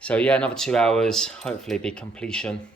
So yeah, another 2 hours, hopefully be completion.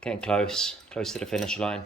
Getting close to the finish line.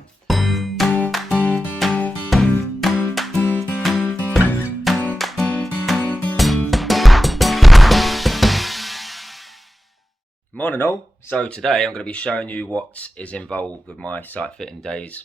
Morning all. So today I'm going to be showing you what is involved with my site fitting days.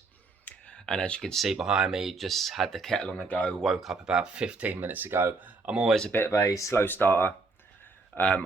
And as you can see behind me, just had the kettle on the go, woke up about 15 minutes ago. I'm always a bit of a slow starter.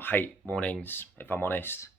Hate mornings, if I'm honest.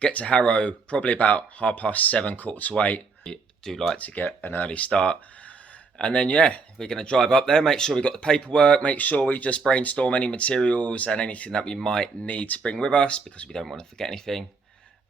Get to Harrow probably about 7:30, 7:45. I do like to get an early start. And then yeah, we're going to drive up there, make sure we got the paperwork, make sure we just brainstorm any materials and anything that we might need to bring with us because we don't want to forget anything.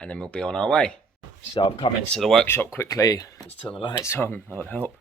And then we'll be on our way. So I've come into the workshop quickly. Let's turn the lights on, that would help.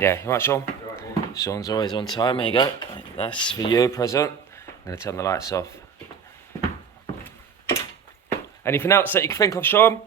Yeah, you right, Sean? Right, Sean's always on time, there you go. That's for you, present. I'm going to turn the lights off. Anything else that you can think of, Sean?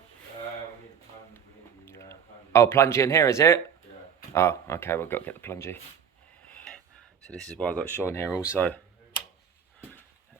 Oh, plungy in here, is it? Yeah. Oh, okay, we've got to get the plungy. So this is why I've got Sean here also.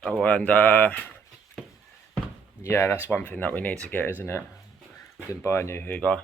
Oh, and yeah, that's one thing that we need to get, isn't it? We didn't buy a new Hoover.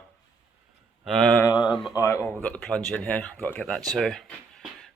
Alright, well, we've got the plunge in here. Got to get that too.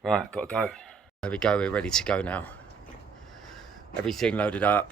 Right, got to go. There we go, we're ready to go now. Everything loaded up.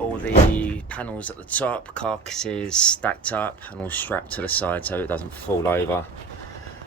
All the panels at the top, carcasses stacked up and all strapped to the side so it doesn't fall over.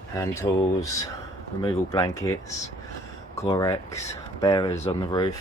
Hand tools, removal blankets, Corex, bearers on the roof.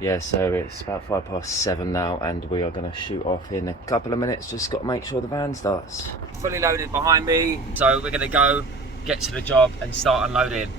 Yeah, so it's about 7:05 now and we are going to shoot off in a couple of minutes. Just got to make sure the van starts. Fully loaded behind me, so we're going to go get to the job and start unloading.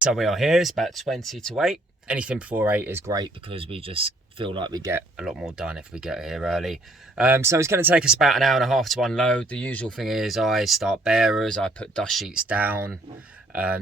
So we are here, it's about 20 to 8. Anything before 8 is great because we just feel like we get a lot more done if we get here early. So it's going to take us about 1.5 hours to unload. The usual thing is I start bearers, I put dust sheets down,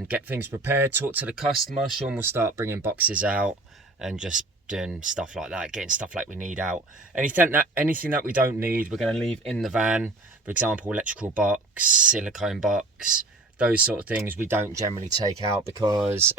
get things prepared, talk to the customer. Sean will start bringing boxes out and just doing stuff like that, getting stuff like we need out. Anything that we don't need, we're going to leave in the van. For example, electrical box, silicone box, those sort of things we don't generally take out because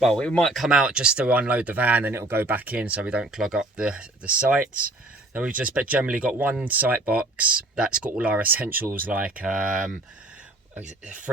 well, it might come out just to unload the van and it'll go back in so we don't clog up the sites. And we've just generally got one site box that's got all our essentials like 3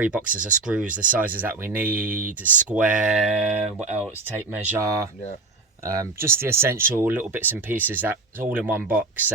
boxes of screws, the sizes that we need, square, what else, tape measure. Yeah. Just the essential little bits and pieces that's all in one box,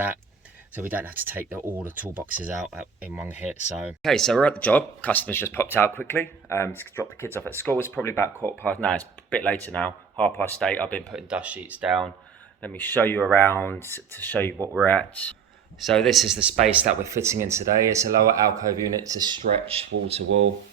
so we don't have to take all the toolboxes out in one hit. So okay, so we're at the job. Customers just popped out quickly to drop the kids off at school. It's probably about 8:15. No, it's a bit later now, 8:30. I've been putting dust sheets down. Let me show you around to show you what we're at. So this is the space that we're fitting in today. It's a lower alcove unit to stretch wall to wall,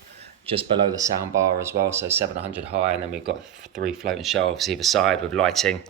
just below the sound bar as well, so 700 high, and then we've got 3 floating shelves either side with lighting.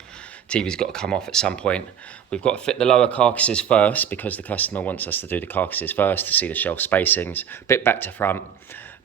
TV's got to come off at some point. We've got to fit the lower carcasses first because the customer wants us to do the carcasses first to see the shelf spacings. A bit back to front,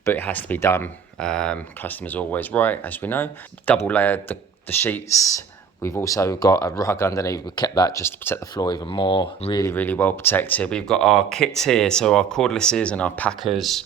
but it has to be done. Customer's always right, as we know. Double layered the sheets. We've also got a rug underneath. We've kept that just to protect the floor even more. Really, really well protected. We've got our kits here, so our cordlesses and our packers,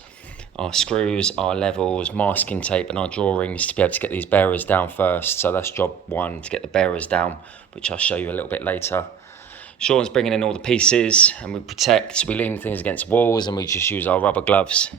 our screws, our levels, masking tape and our drawings to be able to get these bearers down first. So that's job 1, to get the bearers down, which I'll show you a little bit later. Sean's bringing in all the pieces and we lean things against walls and we just use our rubber gloves.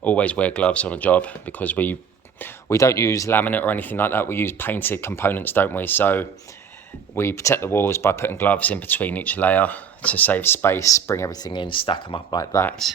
Always wear gloves on a job because we don't use laminate or anything like that. We use painted components, don't we? So we protect the walls by putting gloves in between each layer to save space, bring everything in, stack them up like that.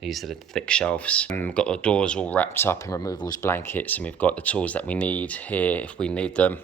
These are the thick shelves. And we've got the doors all wrapped up in removals blankets and we've got the tools that we need here if we need them.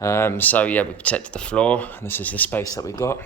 So yeah, we protected the floor and this is the space that we got.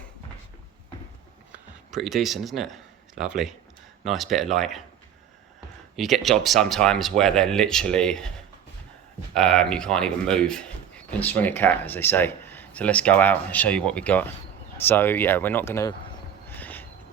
Pretty decent, isn't it? Lovely. Nice bit of light. You get jobs sometimes where they're literally, you can't even move. You can swing a cat, as they say. So let's go out and show you what we got. So yeah, we're not gonna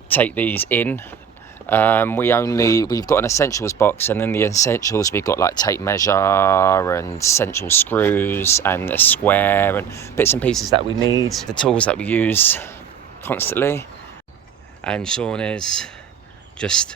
take these in. We've got an essentials box, and in the essentials we've got like tape measure and essential screws and a square and bits and pieces that we need, the tools that we use constantly. And Sean is just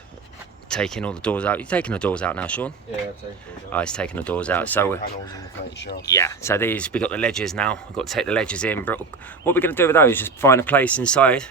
taking all the doors out. You're taking the doors out now, Sean? Yeah, I've taken the doors out. Oh, he's taking the doors out. So panels in the floating shelf. yeah, so these, we got the ledges now. We've got to take the ledges in. But what we're going to do with those, just find a place inside.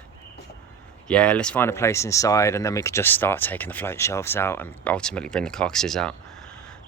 Yeah, let's find a place inside, and then we could just start taking the floating shelves out and ultimately bring the carcasses out.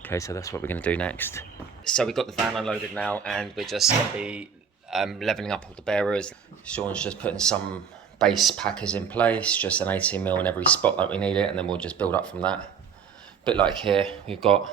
Okay, so that's what we're going to do next. So we've got the van unloaded now, and we're just going to be levelling up all the bearers. Sean's just putting some base packers in place, just an 18mm in every spot that we need it, and then we'll just build up from that. A bit like here, we've got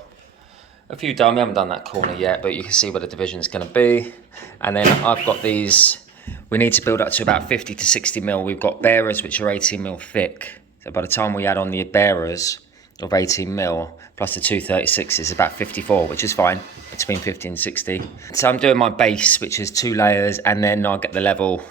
a few done. We haven't done that corner yet, but you can see where the division is going to be. And then I've got these. We need to build up to about 50 to 60mm. We've got bearers which are 18mm thick. So by the time we add on the bearers of 18mm plus the 236s, it's about 54, which is fine, between 50 and 60. So I'm doing my base, which is 2 layers, and then I'll get the level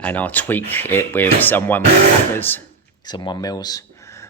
and I'll tweak it with some 1mm packers, some 1mm,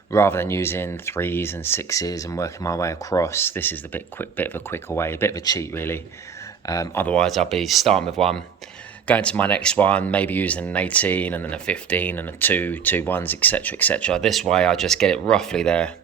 rather than using 3s and 6s and working my way across. This is the bit of a quicker way, a bit of a cheat really. Otherwise I'll be starting with one, going to my next one, maybe using an 18 and then a 15 and a 2, 2 1s, etc, etc. This way I just get it roughly there,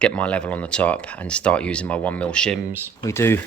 get my level on the top and start using my 1mm shims. We do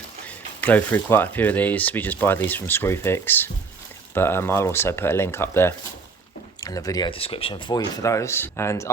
go through quite a few of these. We just buy these from Screwfix, but I'll also put a link up there in the video description for you for those. And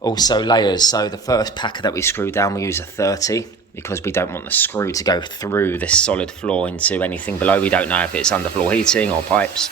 also layers. So the first packer that we screw down, we use a 30 because we don't want the screw to go through this solid floor into anything below. We don't know if it's underfloor heating or pipes.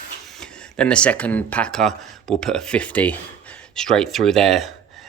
Then the second packer, we'll put a 50 straight through there,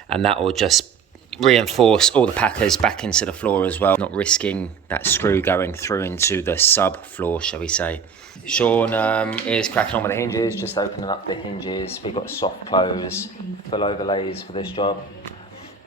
and that will just reinforce all the packers back into the floor as well, not risking that screw going through into the sub floor, shall we say. Sean is cracking on with the hinges, just opening up the hinges. We've got soft close, full overlays for this job,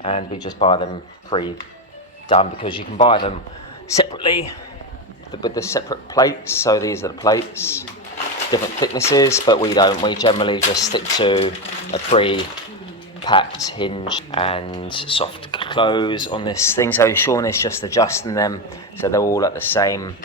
and we just buy them pre-done because you can buy them separately with the separate plates. So these are the plates, different thicknesses, but we don't. We generally just stick to a pre-packed hinge and soft close on this thing. So Sean is just adjusting them so they're all at the same.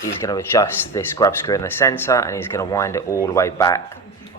He's going to adjust this grub screw in the centre, and he's going to wind it all the way back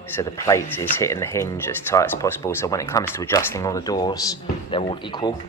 so the plate is hitting the hinge as tight as possible. So when it comes to adjusting all the doors, they're all equal,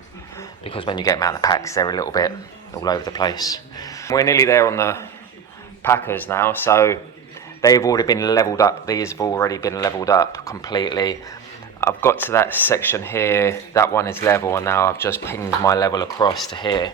because when you get them out of the packs, they're a little bit all over the place. We're nearly there on the packers now, so they've already been levelled up. These have already been levelled up completely. I've got to that section here, that one is level, and now I've just pinged my level across to here.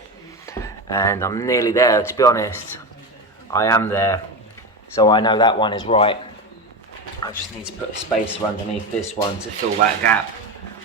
And I'm nearly there, to be honest. I am there, so I know that one is right. I just need to put a spacer underneath this one to fill that gap.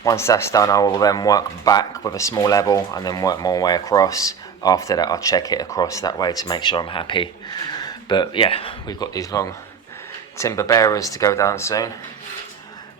Once that's done, I will then work back with a small level and then work my way across. After that, I'll check it across that way to make sure I'm happy. But yeah, we've got these long timber bearers to go down soon.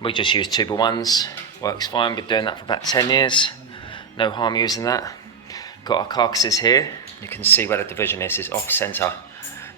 We just use 2x1s, works fine. Been doing that for about 10 years. No harm using that. Got our carcasses here. You can see where the division is off centre.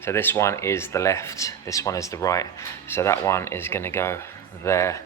So this one is the left, this one is the right. So that one is going to go there.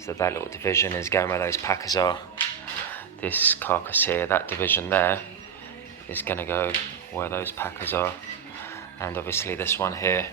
So that little division is going where those packers are. This carcass here, that division there, is going to go where those packers are. And obviously this one here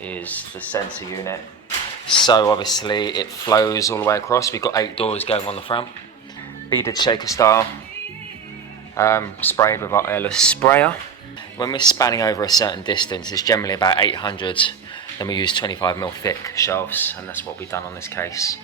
is the sensor unit. So obviously it flows all the way across. We've got 8 doors going on the front. Beaded shaker style, sprayed with our airless sprayer. When we're spanning over a certain distance, it's generally about 800. Then we use 25mm thick shelves, and that's what we've done on this case.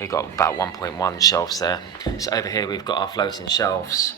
We've got about 1.1 shelves there. So over here we've got our floating shelves,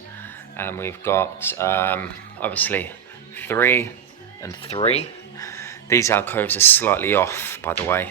and we've got obviously 3 and 3. These alcoves are slightly off, by the way.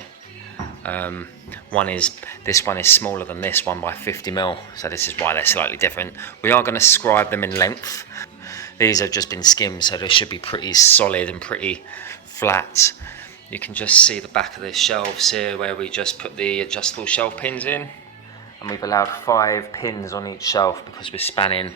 This one is smaller than this one by 50mm, so this is why they're slightly different. We are going to scribe them in length. These have just been skimmed, so they should be pretty solid and pretty flat. You can just see the back of the shelves here where we just put the adjustable shelf pins in, and we've allowed 5 pins on each shelf because we're spanning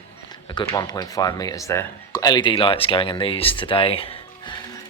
a good 1.5 metres there. Got LED lights going in these today.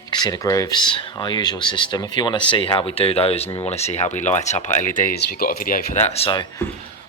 You can see the grooves, our usual system. If you want to see how we do those and you want to see how we light up our LEDs, we've got a video for that, so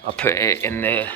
I'll put it in the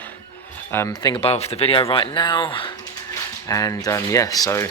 thing above the video right now. And yeah, so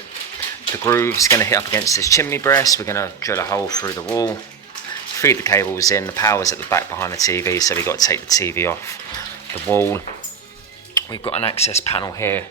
the groove's going to hit up against this chimney breast. We're going to drill a hole through the wall, feed the cables in. The power's at the back behind the TV, so we've got to take the TV off the wall. we've got an access panel here.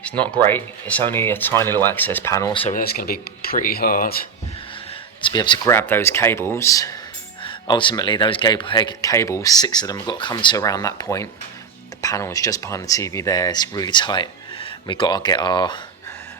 It's not great, it's only a tiny little access panel, so it's going to be pretty hard to be able to grab those cables. Ultimately, those cables, 6 of them, have got to come to around that point. The panel is just behind the TV there, it's really tight. We've got to get our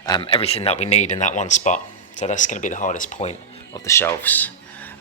everything that we need in that one spot. So that's going to be the hardest point of the shelves.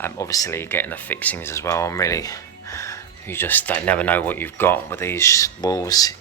Obviously getting the fixings as well. You just don't never know what you've got with these walls.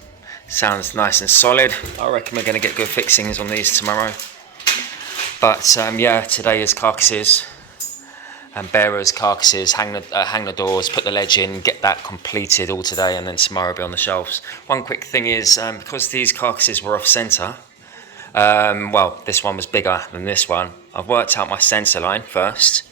Sounds nice and solid. I reckon we're going to get good fixings on these tomorrow. But yeah, today is carcasses and bearers, carcasses, hang the doors, put the ledge in, get that completed all today, and then tomorrow will be on the shelves. One quick thing is, because these carcasses were off centre, well, this one was bigger than this one, I've worked out my centre line first,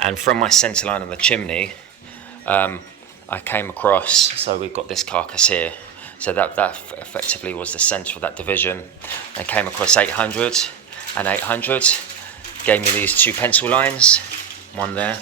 and from my centre line on the chimney, I came across, so we've got this carcass here, so that effectively was the centre of that division. I came across 800 and 800, gave me these 2 pencil lines, one there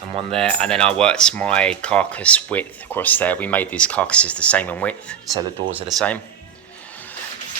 and one there, and then I worked my carcass width across there. We made these carcasses the same in width, so the doors are the same.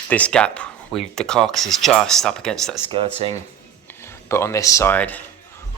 This gap, the carcass is just up against that skirting, but on this side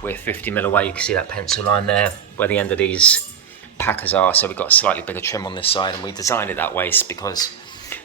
we're 50mm away. You can see that pencil line there where the end of these packers are, so we've got a slightly bigger trim on this side, and we designed it that way because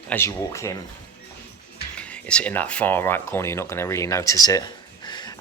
as you walk in, it's in that far right corner, you're not going to really notice it.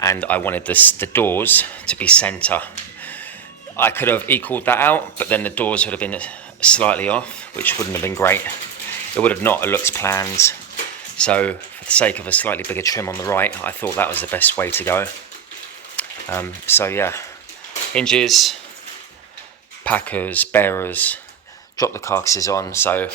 And I wanted the doors to be centre. I could have equalled that out, but then the doors would have been slightly off, which wouldn't have been great. It would have not looked planned. So for the sake of a slightly bigger trim on the right, I thought that was the best way to go. So yeah, hinges, packers, bearers, drop the carcasses on, so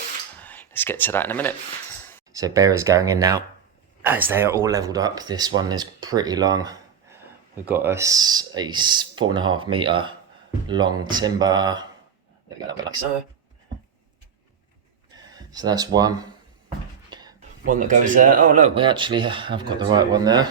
let's get to that in a minute. So bearers going in now, as they are all levelled up. This one is pretty long. We've got a 4.5 metre long timber. There we go, like so. So that's one. One that goes there. Oh look, we actually have got the right one there.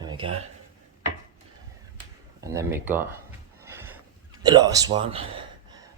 There we go. And then we've got the last one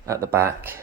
at the back.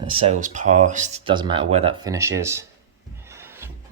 That sails past, doesn't matter where that finishes.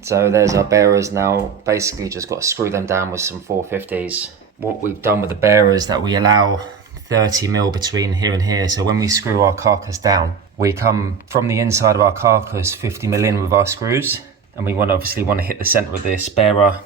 So there's our bearers now. Basically just got to screw them down with some 450s. What we've done with the bearers is that we allow 30mm between here and here. So when we screw our carcass down, we come from the inside of our carcass 50mm in with our screws. And we obviously want to hit the centre of this bearer.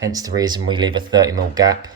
Hence the reason we leave a 30mm gap,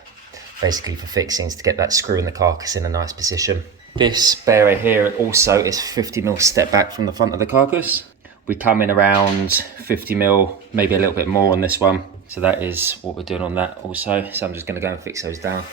basically for fixings, to get that screw in the carcass in a nice position. This bearer here also is 50mm step back from the front of the carcass. We come in around 50mm, maybe a little bit more on this one. So that is what we're doing on that also. So I'm just going to go and fix those down.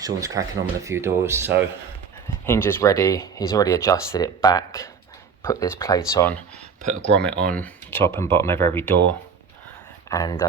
Sean's cracking on with a few doors. So hinge is ready. He's already adjusted it back. Put this plate on. Put a grommet on top and bottom of every door. And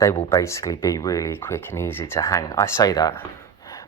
they will basically be really quick and easy to hang. I say that.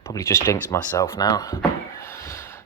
Probably just jinxed myself now.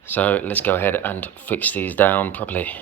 So let's go ahead and fix these down properly.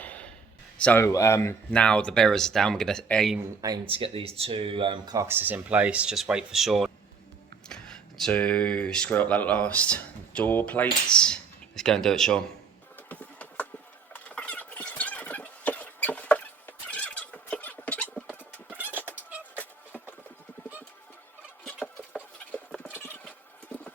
So now the bearers are down, we're going to aim to get these 2 carcasses in place. Just wait for Sean to screw up that last door plates. Let's go and do it, Sean.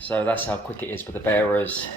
So that's how quick it is with the bearers.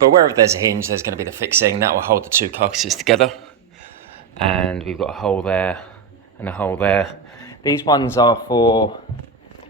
But wherever there's a hinge, there's going to be the fixing. That will hold the 2 carcasses together. And we've got a hole there and a hole there. These ones are for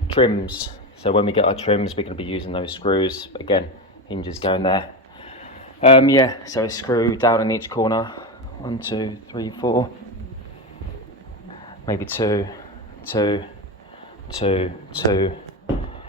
trims. So when we get our trims, we're going to be using those screws. Again, hinges going there. Yeah, so a screw down in each corner. 1, 2, 3, 4. Maybe 2, 2, 2, 2.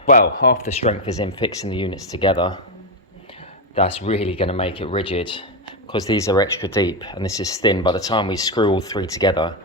Well, half the strength is in fixing the units together. That's really going to make it rigid because these are extra deep and this is thin. By the time we screw all 3 together,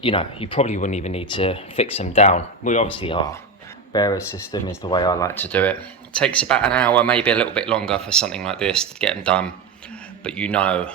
you know, you probably wouldn't even need to fix them down. We obviously are. Bearer system is the way I like to do it. Takes about an hour, maybe a little bit longer for something like this to get them done. But you know,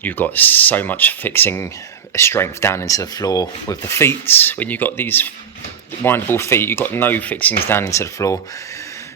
you've got so much fixing strength down into the floor with the feet. When you've got these windable feet, you've got no fixings down into the floor.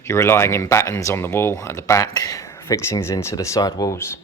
You're relying in battens on the wall at the back, fixings into the side walls,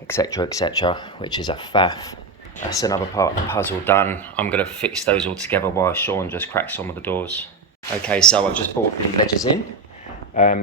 etc., which is a faff. That's another part of the puzzle done. I'm going to fix those all together while Sean just cracks some of the doors. Okay, so I've just brought the ledges in.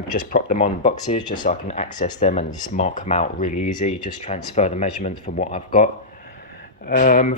Just prop them on boxes just so I can access them and just mark them out really easy. Just transfer the measurements from what I've got.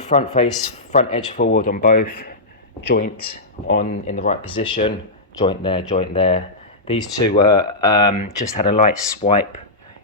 Front edge forward on both. Joint on in the right position. Joint there. These two just had a light swipe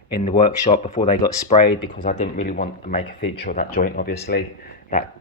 in the workshop before they got sprayed because I didn't really want to make a feature of that joint. Obviously, that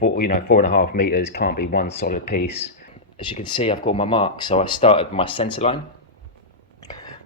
4.5 meters can't be one solid piece. As you can see, I've got my marks. So I started with my center line.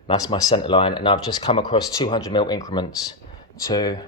That's my center line, and I've just come across 200mm increments, 2,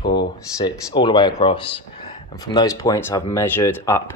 4, 6, all the way across. And from those points, I've measured up.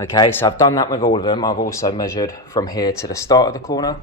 Okay, so I've done that with all of them. I've also measured from here to the start of the corner,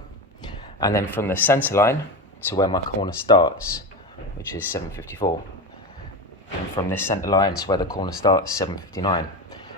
and then from the center line to where my corner starts, which is 754. And from this center line to where the corner starts, 759.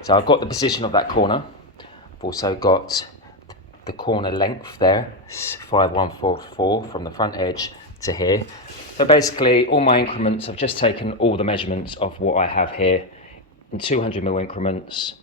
So I've got the position of that corner. I've also got the corner length there, 5144 from the front edge to here. So basically all my increments, I've just taken all the measurements of what I have here in 200mm increments.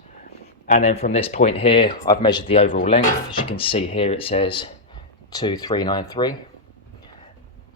And then from this point here, I've measured the overall length. As you can see here, it says 2393,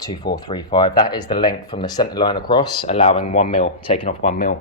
2435. That is the length from the center line across, allowing 1mm, taking off 1mm.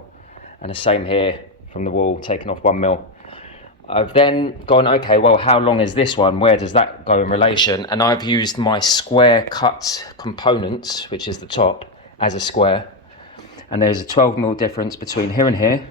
And the same here from the wall, taking off 1mm. I've then gone, okay, well, how long is this one? Where does that go in relation? And I've used my square cut component, which is the top, as a square. And there's a 12mm difference between here and here.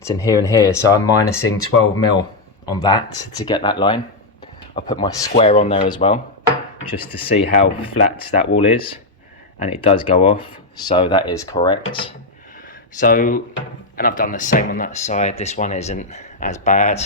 It's in here and here. So I'm minusing 12mm on that to get that line. I put my square on there as well, just to see how flat that wall is. And it does go off, so that is correct. So, and I've done the same on that side. This one isn't as bad.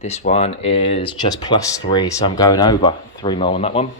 This one is just +3, so I'm going over 3mm on that one.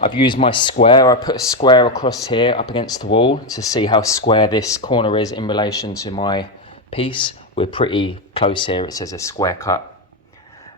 I've used my square. I put a square across here up against the wall to see how square this corner is in relation to my piece. We're pretty close here. It says a square cut.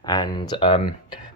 And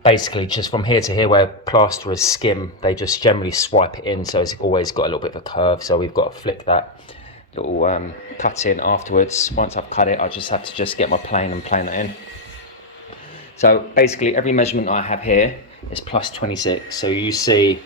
basically just from here to here where plasterers skim, they just generally swipe it in, so it's always got a little bit of a curve, so we've got to flick that little cut in afterwards. Once I've cut it, I just have to get my plane and plane it in. So basically every measurement I have here is +26. So you see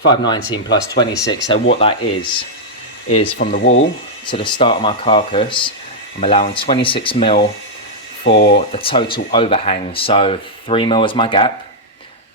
519 +26. So what that is from the wall to the start of my carcass, I'm allowing 26mm for the total overhang. So 3mm is my gap,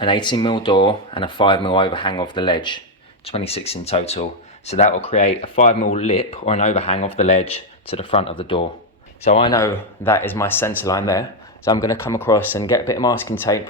an 18mm door, and a 5mm overhang of the ledge. 26 in total. So that will create a 5mm lip or an overhang of the ledge to the front of the door. So I know that is my center line there. So I'm going to come across and get a bit of masking tape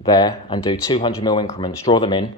there and do 200mm increments, draw them in.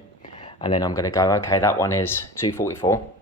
And then I'm going to go, okay, that one is 244.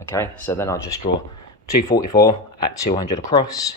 Okay, so then I'll just draw 244 at 200 across.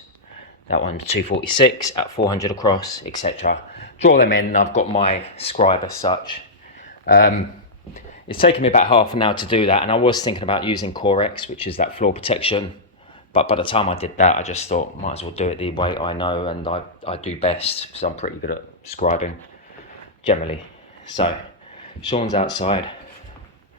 That one's 246 at 400 across, etc. Draw them in, and I've got my scribe as such. It's taken me about half an hour to do that, and I was thinking about using Corex, which is that floor protection, but by the time I did that, I just thought might as well do it the way I know and I do best, because I'm pretty good at scribing generally. So Sean's outside,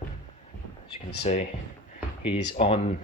as you can see. He's on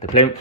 the plinth.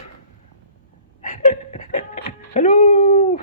Hello.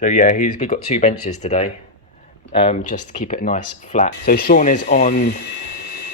So yeah, we've got 2 benches today, just to keep it nice flat. So Sean is on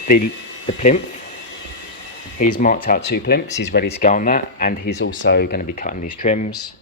the plinth. He's marked out 2 plinths. He's ready to go on that, and he's also going to be cutting these trims.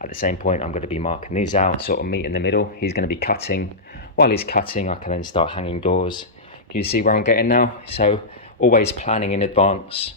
At the same point, I'm going to be marking these out, sort of meet in the middle. He's going to be cutting. While he's cutting, I can then start hanging doors. Can you see where I'm getting now? So always planning in advance.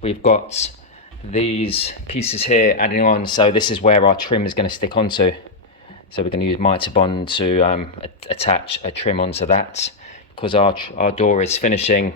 We've got these pieces here adding on, so this is where our trim is going to stick onto. So we're going to use mitre bond to attach a trim onto that, because our door is finishing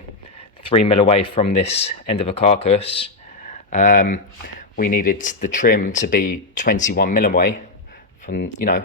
3mm away from this end of a carcass, We needed the trim to be 21mm away from, you know,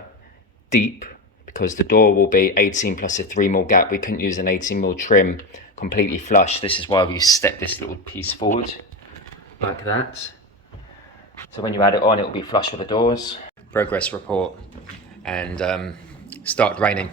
deep, because the door will be 18 plus a 3mm gap. We couldn't use an 18mm trim completely flush. This is why we stepped this little piece forward like that. So when you add it on, it will be flush with the doors. Progress report, and started raining.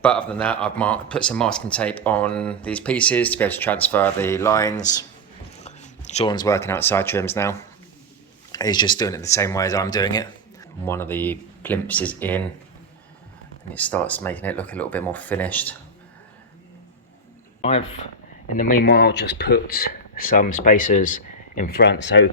But other than that, I've put some masking tape on these pieces to be able to transfer the lines. Sean's working outside trims now. He's just doing it the same way as I'm doing it. One of the plimps is in, and it starts making it look a little bit more finished. I've, in the meanwhile, just put some spacers in front. So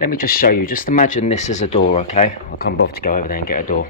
let me just show you. Just imagine this is a door, okay? I can't bother to go over there and get a door.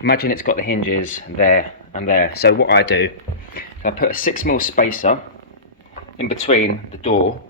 Imagine it's got the hinges there and there. So what I do, I put a 6mm spacer in between the door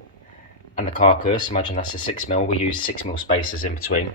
and the carcass. Imagine that's a 6mm. We use 6mm spacers in between.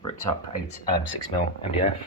Bricked up 6mm MDF.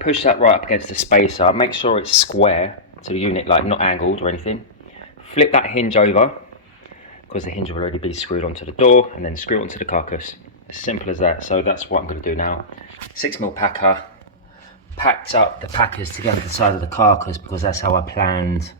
Push that right up against the spacer. Make sure it's square to the unit, like not angled or anything. Flip that hinge over, because the hinge will already be screwed onto the door, and then screw it onto the carcass. As simple as that. So that's what I'm going to do now. 6mm packer. Packed up the packers to go to the side of the carcass, because that's how I planned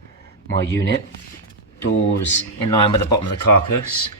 my unit. Doors in line with the bottom of the carcass.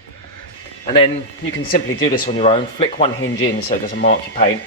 And then you can simply do this on your own. Flick one hinge in so it doesn't mark your paint.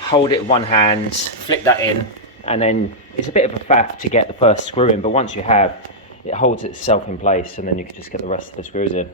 Hold it with one hand, flip that in, and then it's a bit of a faff to get the first screw in, but once you have, it holds itself in place, and then you can just get the rest of the screws in.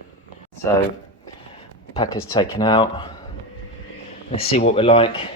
So, packer's taken out. Let's see what we're like.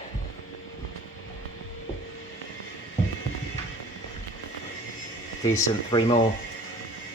Decent 3mm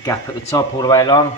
gap at the top all the way along.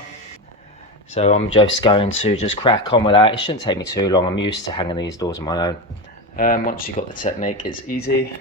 So I'm just going to just crack on with that. It shouldn't take me too long. I'm used to hanging these doors on my own. Once you've got the technique, it's easy.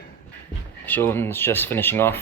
Sean's just finishing off.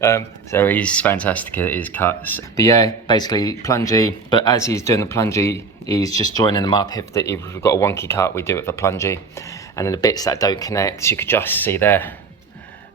So he's fantastic at his cuts. But yeah, basically plungy. But as he's doing the plungy, he's just joining them up. If we've got a wonky cut, we do it with a plungy. And then the bits that don't connect, you could just see there.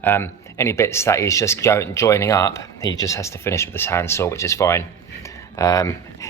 Any bits that he's just joining up, he just has to finish with his handsaw, which is fine.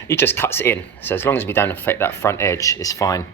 He just cuts it in. So as long as we don't affect that front edge, it's fine.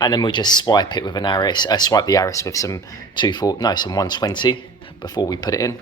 And then we just swipe it with an Arris, swipe the Arris with some 120 before we put it in.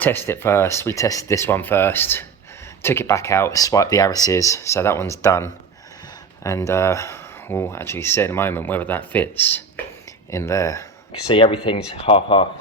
Test it first. We tested this one first. Took it back out, swiped the Arris's, so that one's done. And we'll actually see in a moment whether that fits in there. You can see everything's half-half.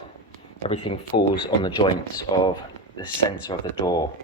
Everything falls on the joints of the centre of the door.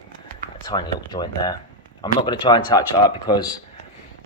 A tiny little joint there. I'm not going to try and touch it up, because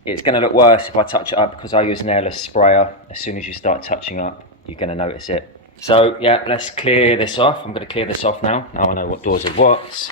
it's going to look worse if I touch it up, because I use an airless sprayer. As soon as you start touching up, you're going to notice it. So yeah, let's clear this off. I'm going to clear this off now. Now I know what doors are what,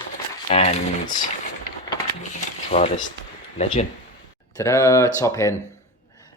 and try this legend. Ta-da! Top in.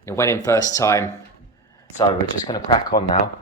It went in first time. So we're just going to crack on now.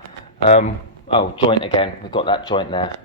Oh, joint again. We've got that joint there.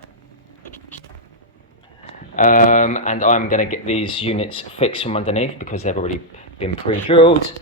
And I'm going to get these units fixed from underneath, because they've already been pre-drilled.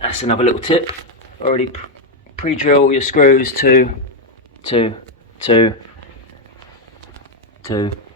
That's another little tip. Already pre-drill your screws to,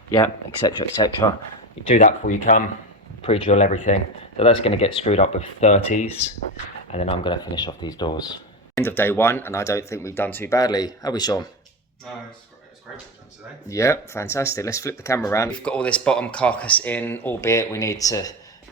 yeah, etc, etc. You do that before you come. Pre-drill everything. So that's going to get screwed up with 30s, and then I'm going to finish off these doors. End of day one, and I don't think we've done too badly. How are we, Sean? No, it's great today. Yep, fantastic. Let's flip the camera around. We've got all this bottom carcass in, albeit we need to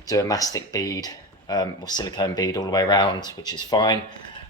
do a mastic bead or silicone bead all the way around, which is fine.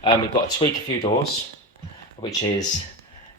We've got to tweak a few doors, which is,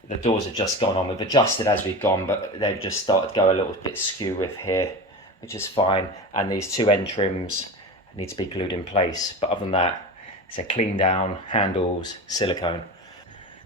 the doors have just gone on. We've adjusted as we've gone, but they've just started to go a little bit skew with here, which is fine. And these two end trims need to be glued in place. But other than that, it's a clean down, handles, silicone.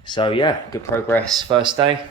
So yeah, good progress first day.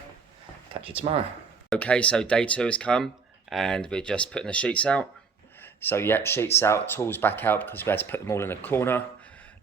Catch you tomorrow. Okay, so day 2 has come, and we're just putting the sheets out. So yep, sheets out, tools back out, because we had to put them all in a corner.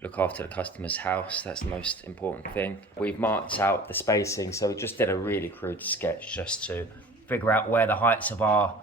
Look after the customer's house, that's the most important thing. We've marked out the spacing, so we just did a really crude sketch just to figure out where the heights of our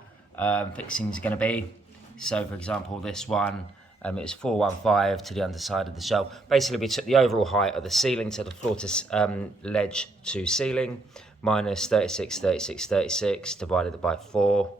fixings are going to be. So for example, this one, it was 415 to the underside of the shelf. Basically, we took the overall height of the ceiling to the floor to ledge to ceiling, minus 36, 36, 36, divided by 4.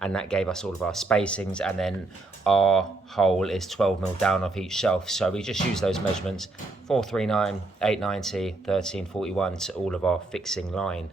And that gave us all of our spacings. And then our hole is 12mm down off each shelf. So we just use those measurements, 439, 890, 1341 to all of our fixing line.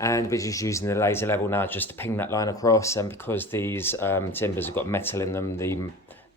And we're just using the laser level now just to ping that line across. And because these timbers have got metal in them,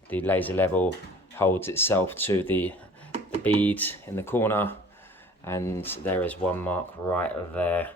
the laser level holds itself to the bead in the corner. And there is one mark right there.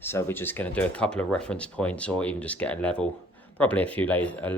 So we're just going to do a couple of reference points, or even just get a level, probably a few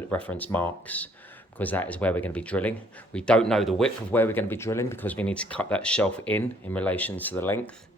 reference marks, because that is where we're going to be drilling. We don't know the width of where we're going to be drilling because we need to cut that shelf in relation to the length.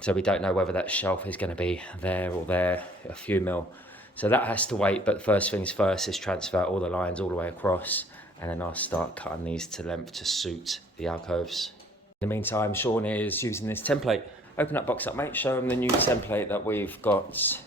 So we don't know whether that shelf is going to be there or there, a few mil. So that has to wait, but first things first is transfer all the lines all the way across, and then I'll start cutting these to length to suit the alcoves. In the meantime, Sean is using this template. Open that box up, mate. Show him the new template that we've got.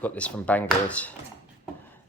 Got this from BANGGOOD.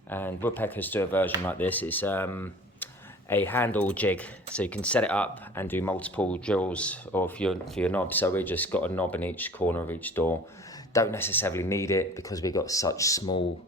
And woodpeckers do a version like this. It's a handle jig, so you can set it up and do multiple drills or for your knob. So we just got a knob in each corner of each door. Don't necessarily need it because we've got such small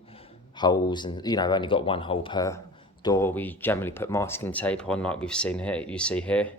holes, and only got one hole per door. We generally put masking tape on like we've seen here, you see here,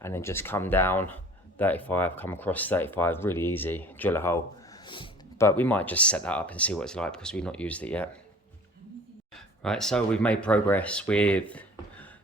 and then just come down 35, come across 35, really easy, drill a hole. But we might just set that up and see what it's like because we've not used it yet. Right, so we've made progress with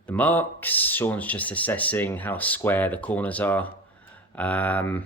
the marks. Sean's just assessing how square the corners are. And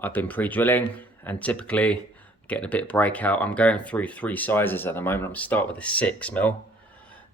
I've been pre-drilling, and typically getting a bit of breakout. I'm going through 3 sizes at the moment. I'm start with the 6mm,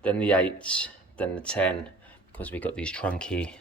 then the 8, then the 10, because we've got these chunky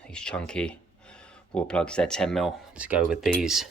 wall plugs. They're 10mm to go with these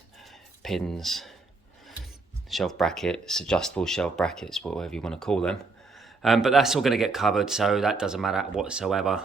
pins, shelf brackets, adjustable shelf brackets, whatever you want to call them. But that's all going to get covered, so that doesn't matter whatsoever.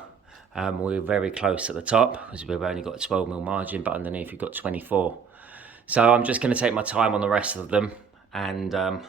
We're very close at the top because we've only got a 12mm margin, but underneath we've got 24. So I'm just going to take my time on the rest of them and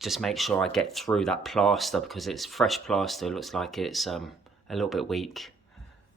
just make sure I get through that plaster, because it's fresh plaster. It looks like it's a little bit weak,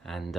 and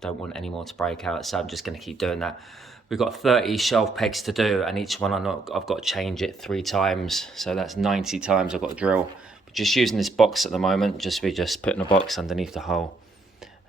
don't want any more to break out. So I'm just going to keep doing that. We've got 30 shelf pegs to do, and each one I've got to change it 3 times. So that's 90 times I've got to drill. We're just using this box at the moment. We're just putting a box underneath the hole,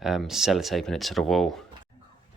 sellotaping it to the wall.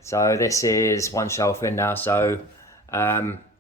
So this is one shelf in now, so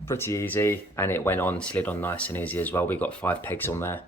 pretty easy, and it slid on nice and easy as well. We've got 5 pegs on there,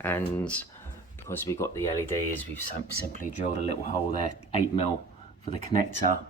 and because we've got the LEDs, we've simply drilled a little hole there, 8mm for the connector.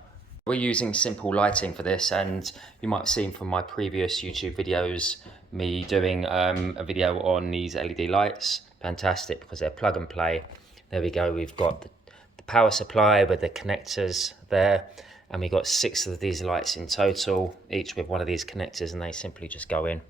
We're using simple lighting for this, and you might have seen from my previous YouTube videos me doing a video on these LED lights. Fantastic, because they're plug and play. There we go, we've got the power supply with the connectors there, and we've got 6 of these lights in total, each with one of these connectors, and they simply just go in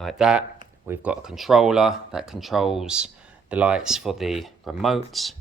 like that. We've got a controller that controls the lights for the remote.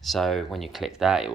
So when you click that, it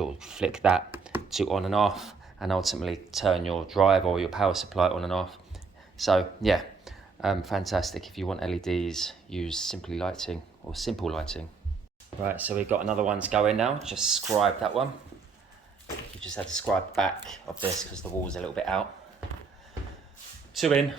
will flick that to on and off, and ultimately turn your drive or your power supply on and off. So yeah, fantastic. If you want LEDs, use simple lighting. Right, so we've got another one to go in now. Just scribe that one. We just had to scribe the back of this because the wall's a little bit out. 2 in,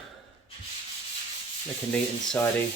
looking neat and tidy.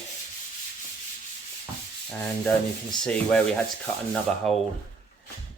And you can see where we had to cut another hole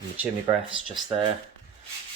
in the chimney breast just there.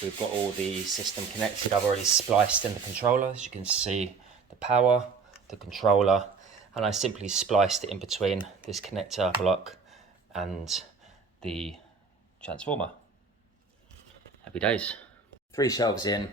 We've got all the system connected. I've already spliced in the controller. As you can see, the power, the controller, and I simply spliced it in between this connector block and the transformer. Happy days. 3 shelves in,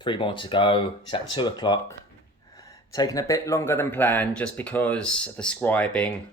3 more to go. It's at 2 o'clock. Taking a bit longer than planned just because of the scribing,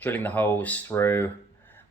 drilling the holes through.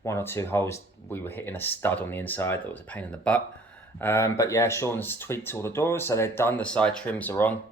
1 or 2 holes we were hitting a stud on the inside that was a pain in the butt. But yeah, Sean's tweaked all the doors, so they're done. The side trims are on,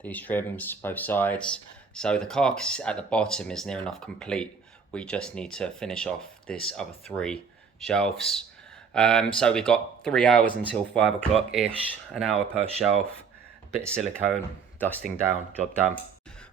these trims, both sides. So the carcass at the bottom is near enough complete. We just need to finish off this other 3 shelves. So we've got 3 hours until 5 o'clock-ish, an hour per shelf, bit of silicone, dusting down, job done.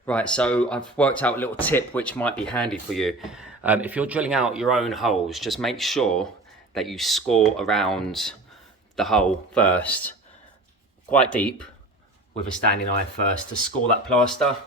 Right, so I've worked out a little tip which might be handy for you. If you're drilling out your own holes, just make sure that you score around the hole first, quite deep, with a standing knife first to score that plaster.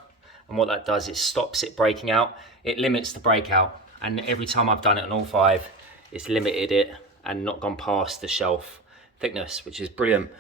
And what that does, it stops it breaking out. It limits the breakout. And every time I've done it on all 5, it's limited it and not gone past the shelf thickness, which is brilliant.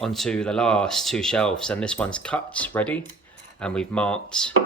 Onto the last 2 shelves, and this one's cut, ready. And we've marked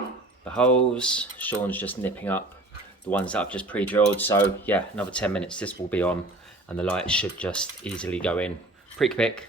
the holes. Sean's just nipping up the ones that I've just pre-drilled. So yeah, another 10 minutes, this will be on, and the lights should just easily go in. Pretty quick.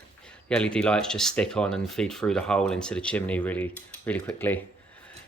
The LED lights just stick on and feed through the hole into the chimney really quickly.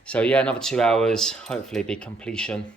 So yeah, another 2 hours, hopefully be completion.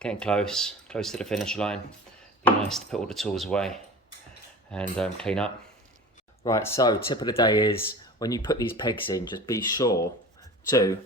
Getting close to the finish line. Be nice to put all the tools away and clean up. Right, so tip of the day is, when you put these pegs in, just be sure to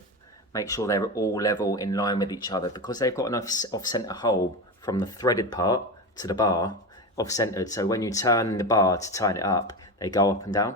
make sure they're all level in line with each other, because they've got enough off-center hole from the threaded part to the bar off-centered. So when you turn the bar to tighten it up, they go up and down.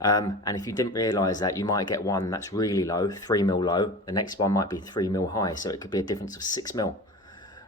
And if you didn't realize that, you might get one that's really low, 3 mil low. The next one might be 3 mil high. So it could be a difference of 6 mil.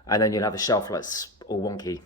And then you'll have a shelf that's all wonky.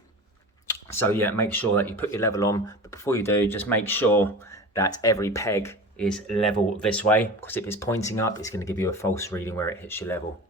So yeah, make sure that you put your level on, but before you do, just make sure that every peg is level this way, because if it's pointing up, it's going to give you a false reading where it hits your level.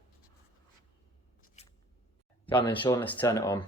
Done then, Sean, let's turn it on.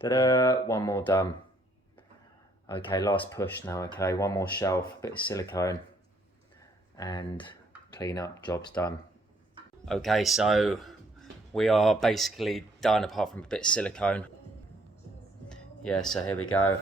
Ta-da, one more done. Okay, last push now. Okay, one more shelf, bit of silicone, and clean up, job's done. Okay, so we are basically done apart from a bit of silicone. Yeah, so here we go.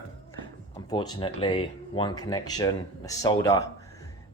Unfortunately, one connection, the solder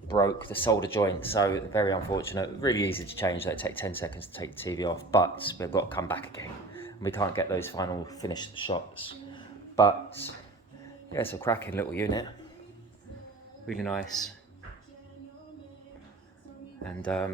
broke the solder joint, so very unfortunate. Really easy to change, that take 10 seconds to take the TV off, but we've got to come back again. And we can't get those final finished shots. But yeah, it's a cracking little unit. Really nice. And I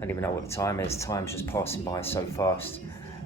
don't even know what the time is. Time's just passing by so fast.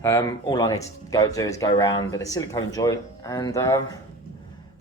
All I need to do is go around with a silicone joint, and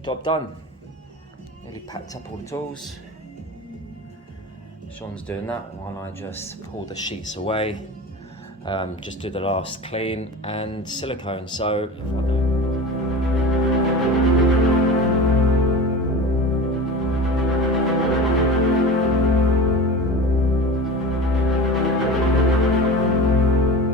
job done. Nearly packed up all the tools. Sean's doing that while I just pull the sheets away. Just do the last clean and silicone. So if I do